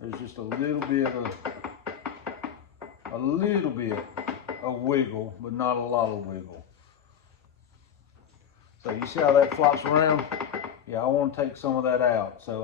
there's just a little bit of wiggle, but not a lot of wiggle. So you see how that flops around? Yeah, I want to take some of that out. So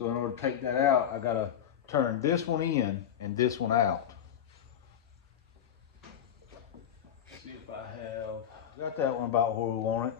in order to take that out, I gotta turn this one in and this one out. See if I got that one about where we want it.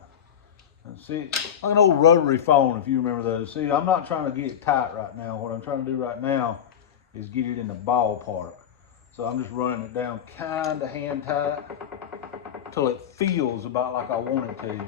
And see, like an old rotary phone, if you remember those. See, I'm not trying to get it tight right now. What I'm trying to do right now is get it in the ballpark. So I'm just running it down kind of hand tight till it feels about like I want it to.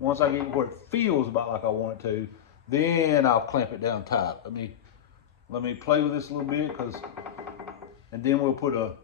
Once I get where it feels about like I want it to, then I'll clamp it down tight. Let me play with this a little bit, and then we'll put a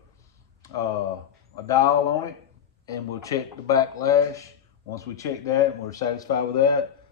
dial on it and we'll check the backlash. Once we check that and we're satisfied with that,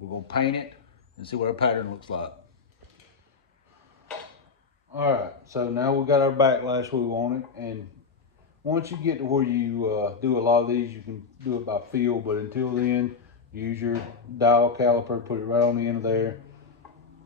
we're gonna paint it and see what our pattern looks like. All right, so now we've got our backlash where we want it, and once you get to where you do a lot of these, you can do it by feel, but until then, use your dial caliper, put it right on the end of there.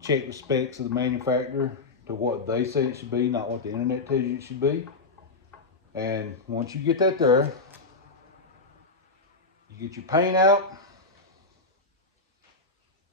Check the specs of the manufacturer to what they say it should be, not what the internet tells you it should be. And once you get that there, you get your paint out.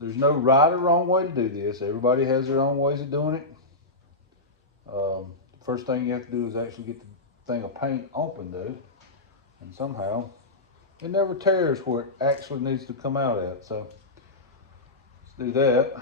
There's no right or wrong way to do this. Everybody has their own ways of doing it. First thing you have to do is actually get the thing of paint open though. And somehow it never tears where it actually needs to come out at. So let's do that.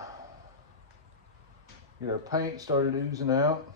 Get our paint started oozing out.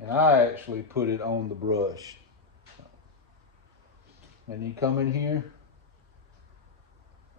And I actually put it on the brush. And you come in here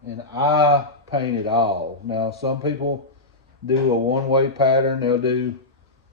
and I paint it all. Now some people do a one-way pattern. They'll do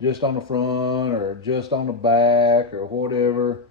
just on the front or just on the back or whatever.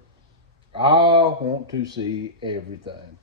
I want to see everything.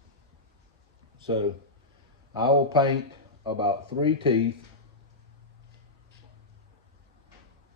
So I will paint about 3 teeth,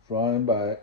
front and back.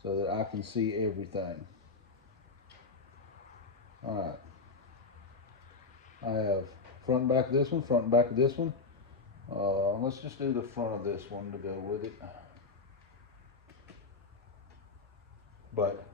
So that I can see everything. All right. I have front and back of this one, front and back of this one. Let's just do the front of this one to go with it. But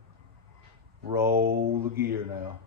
roll the gear now.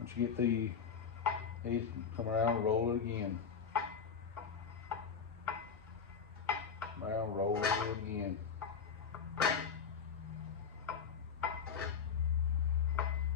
Once you get these, come around and roll it again. Around, roll it again.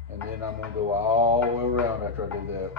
And then I'm going to go all the way around after I do that.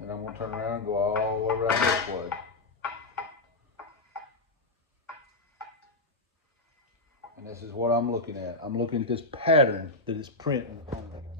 And I'm going to turn around and go all the way around this way. And this is what I'm looking at. I'm looking at this pattern that is printing.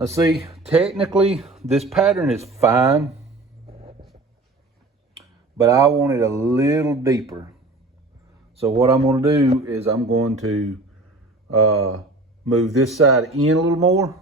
Now see, technically this pattern is fine, but I want it a little deeper. So what I'm going to do is I'm going to move this side in a little more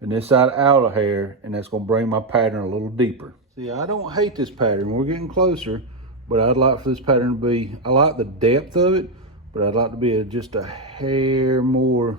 and this side out a hair, and that's going to bring my pattern a little deeper. See, I don't hate this pattern. We're getting closer, but I'd like for this pattern to be, I like the depth of it, but I'd like to be just a hair more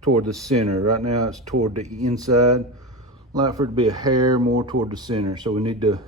toward the center. Right now it's toward the inside. I'd like for it to be a hair more toward the center. So we need to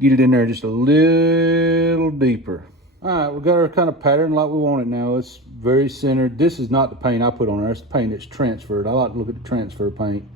get it in there just a little deeper. All right, we got our kind of pattern like we want it now. It's very centered. This is not the paint I put on there. It's the paint that's transferred. I like to look at the transfer paint.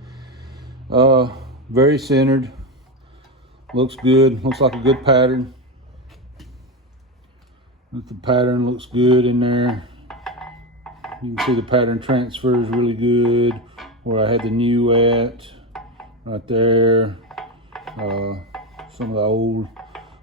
Very centered. Looks good. Looks like a good pattern. The pattern looks good in there. You can see the pattern transfer is really good. Where I had the new at, right there. Some of the old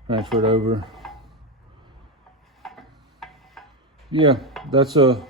transferred over. Yeah, that's a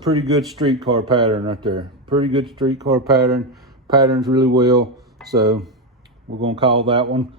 pretty good streetcar pattern right there. Pretty good streetcar pattern. Patterns really well. So we're gonna call that one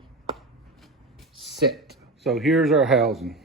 set. So here's our housing.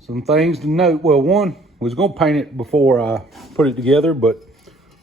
Some things to note. Well, one, was gonna paint it before I put it together, but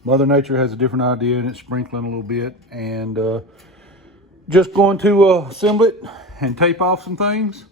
Mother Nature has a different idea and it's sprinkling a little bit. And just going to assemble it and tape off some things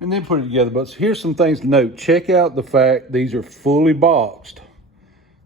and then put it together. But here's some things to note. Check out the fact these are fully boxed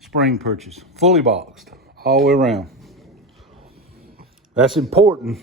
spring purchase, fully boxed all the way around. That's important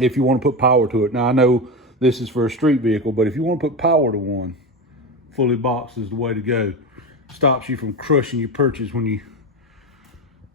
if you want to put power to it. Now I know this is for a street vehicle, but if you want to put power to one, fully boxed is the way to go. Stops you from crushing your purchase when you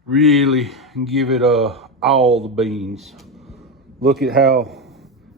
really give it all the beans. Look at how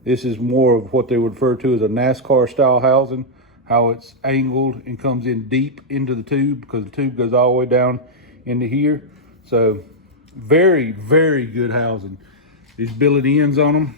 this is more of what they would refer to as a NASCAR style housing, how it's angled and comes in deep into the tube because the tube goes all the way down into here. So very, very good housing. These billet ends on them,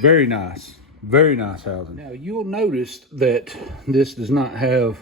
very nice housing. Now you'll notice that this does not have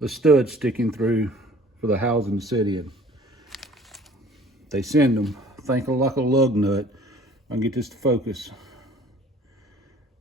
the stud sticking through for the housing to sit in. They send them, think like a lug nut. I'll get this to focus.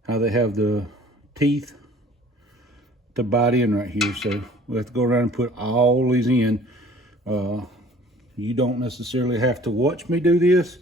How they have the teeth to bite in right here. So we have to go around and put all these in. You don't necessarily have to watch me do this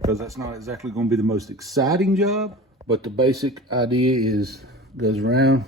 because that's not exactly going to be the most exciting job. But the basic idea is goes around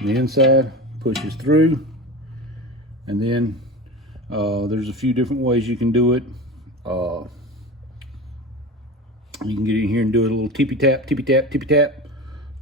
on the inside, pushes through, and then there's a few different ways you can do it. You can get in here and do a little tippy tap,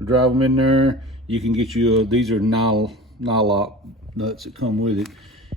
drive them in there. You can get you these are nylock nuts that come with it.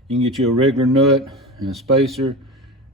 You can get you a regular nut and a spacer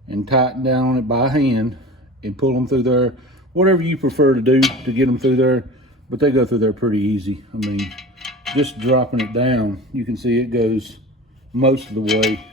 and tighten down on it by hand and pull them through there. Whatever you prefer to do to get them through there, but they go through there pretty easy. I mean, just dropping it down, you can see it goes most of the way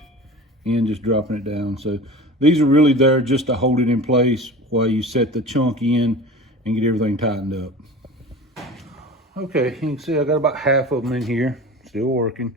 in, just dropping it down. So these are really there just to hold it in place while you set the chunk in and get everything tightened up. Okay, you can see I got about half of them in here, still working,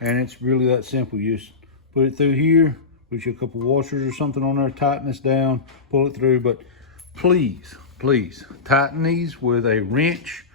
and it's really that simple. You just put it through here, put you a couple washers or something on there, tighten this down, pull it through. But please tighten these with a wrench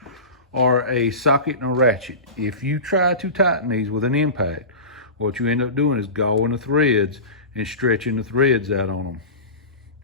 or a socket and a ratchet. If you try to tighten these with an impact, what you end up doing is gawing the threads and stretching the threads out on them.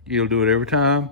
You'll do it every time,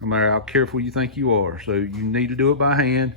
no matter how careful you think you are. So you need to do it by hand.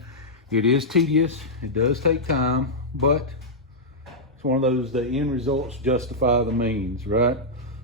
It is tedious, it does take time, but it's one of those, the end results justify the means, right?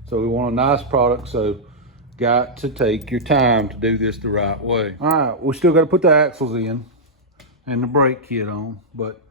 So we want a nice product, so got to take your time to do this the right way. All right, we still got to put the axles in and the brake kit on, but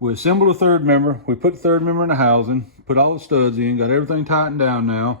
we assembled a third member. We put the third member in the housing, put all the studs in, got everything tightened down now,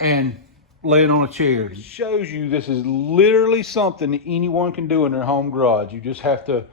and lay it on a chair. It shows you this is literally something that anyone can do in their home garage. You just have to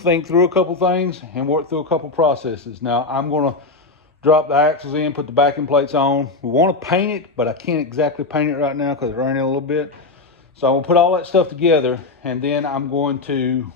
think through a couple things and work through a couple processes. Now I'm gonna drop the axles in, put the backing plates on. We want to paint it, but I can't exactly paint it right now because it's raining a little bit. So I'm gonna put all that stuff together, and then I'm going to,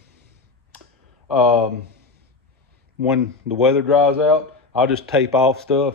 when the weather dries out, I'll just tape off stuff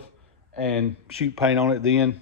and shoot paint on it then.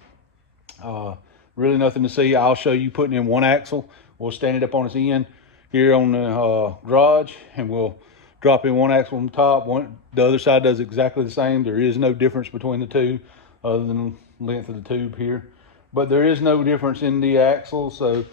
Really nothing to see. I'll show you putting in one axle. We'll stand it up on its end here on the garage, and we'll drop in one axle on the top. The other side does exactly the same. There is no difference between the two other than the length of the tube here. But there is no difference in the axle. So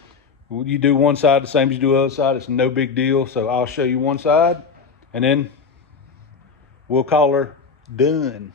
you do one side the same as you do the other side. It's no big deal. So I'll show you one side, and then we'll call her done.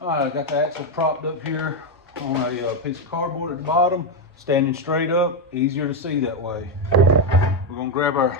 All right, I got the axle propped up here on a piece of cardboard at the bottom, standing straight up, easier to see that way. We're gonna grab our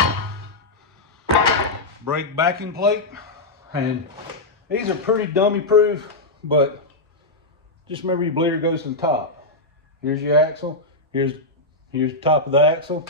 brake backing plate And these are pretty dummy proof, but just remember your bleeder goes to the top. Here's your axle. Here's the top of the axle.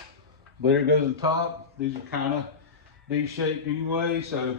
Bleeder goes to the top. These are kind of D-shaped anyway, so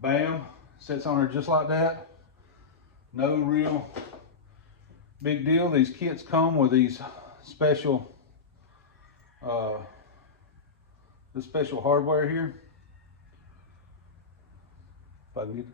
bam, sits on there just like that. No real big deal. These kits come with these special the special hardware here. If I can get,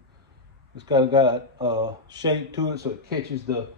it's got shape to it so it catches the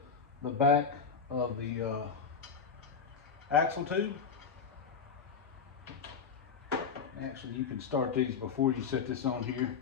back of the axle tube. Actually, you can start these before you set this on here.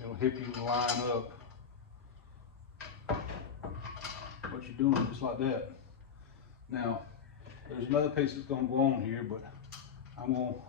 It'll help you line up what you're doing, just like that. Now, there's another piece that's going to go on here, but I'm going to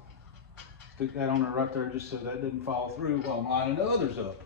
stick that on there right there just so that doesn't fall through while I'm lining the others up.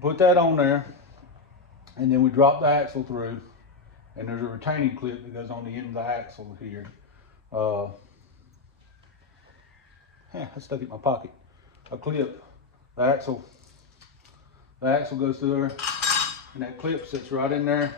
Put that on there, and then we drop the axle through, and there's a retaining clip that goes on the end of the axle here. I stuck it in my pocket. A clip, the axle goes through there, and that clip sits right in there.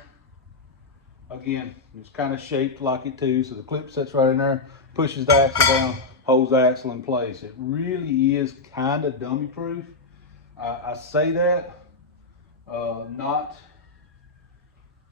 Again, it's kind of shaped like it too, so the clip sits right in there, pushes the axle down, holds the axle in place. It really is kind of dummy proof. I say that not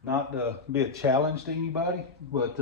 to be a challenge to anybody, but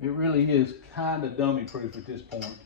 it really is kind of dummy proof at this point.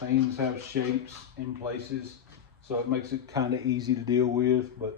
Things have shapes in places, so it makes it kind of easy to deal with. But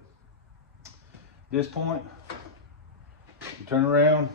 at this point, you turn around,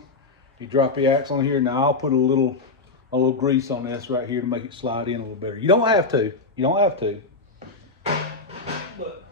you drop the axle in here. Now I'll put a little grease on this right here to make it slide in a little better. You don't have to. You don't have to. But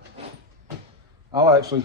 I'll actually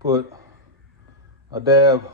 put a dab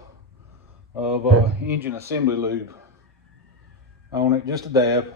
of engine assembly lube on it, just a dab.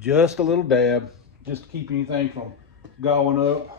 Just a little dab, just to keep anything from going up.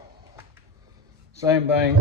Same thing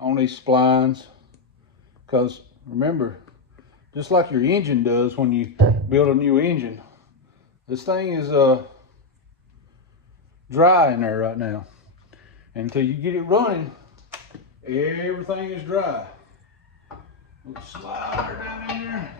on these splines, because remember, just like your engine does when you build a new engine, this thing is dry in there right now. And until you get it running, everything is dry. Little slider down in there.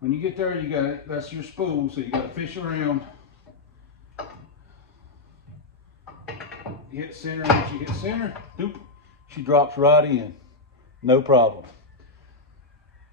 When you get there, you got it. That's your spool, so you got to fish around. You hit center, once you hit center, doop, she drops right in, no problem.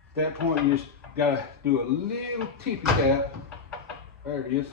At that point, you just got to do a little tippy tap. There it is.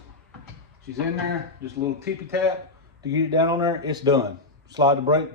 She's in there, just a little tippy tap to get it down on there. It's done. Slide the brake,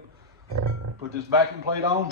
put this backing plate on,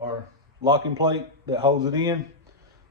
or locking plate that holds it in.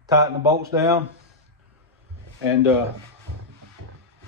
Tighten the bolts down, and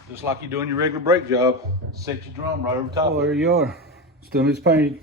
just like you're doing your regular brake job, set your drum right over top. Oh, there you are. Still needs painted.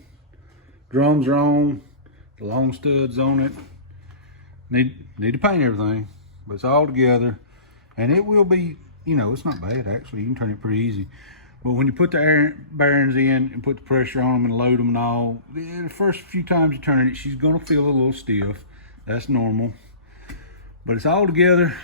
Drums are on, the long studs on it. Need to paint everything, but it's all together, and it will be, you know, it's not bad actually. You can turn it pretty easy. But when you put the air bearings in and put the pressure on them and load them and all, the first few times you turn it, she's gonna feel a little stiff. That's normal. But it's all together.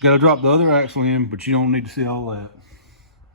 Got to drop the other axle in, but you don't need to see all that.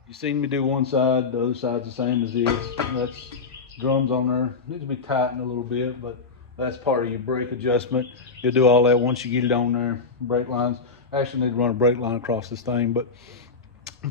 You seen me do one side, the other side's the same as this. That's drums on there. Needs to be tightened a little bit, but that's part of your brake adjustment. You'll do all that once you get it on there. Brake lines. I actually need to run a brake line across this thing, but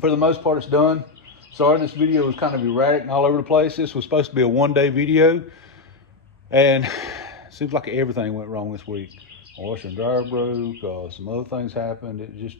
for the most part, it's done. Sorry, this video was kind of erratic and all over the place. This was supposed to be a one-day video, and it seems like everything went wrong this week. Washer and dryer broke, some other things happened. It was just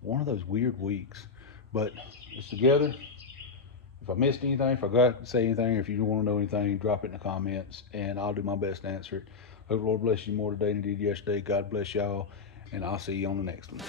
one of those weird weeks, but it's together. If I missed anything, if I got to say anything, if you want to know anything, drop it in the comments and I'll do my best to answer it. Hope the Lord bless you more today than he did yesterday. God bless y'all, and I'll see you on the next one.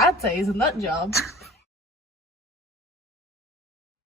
I'd say it's a nut job.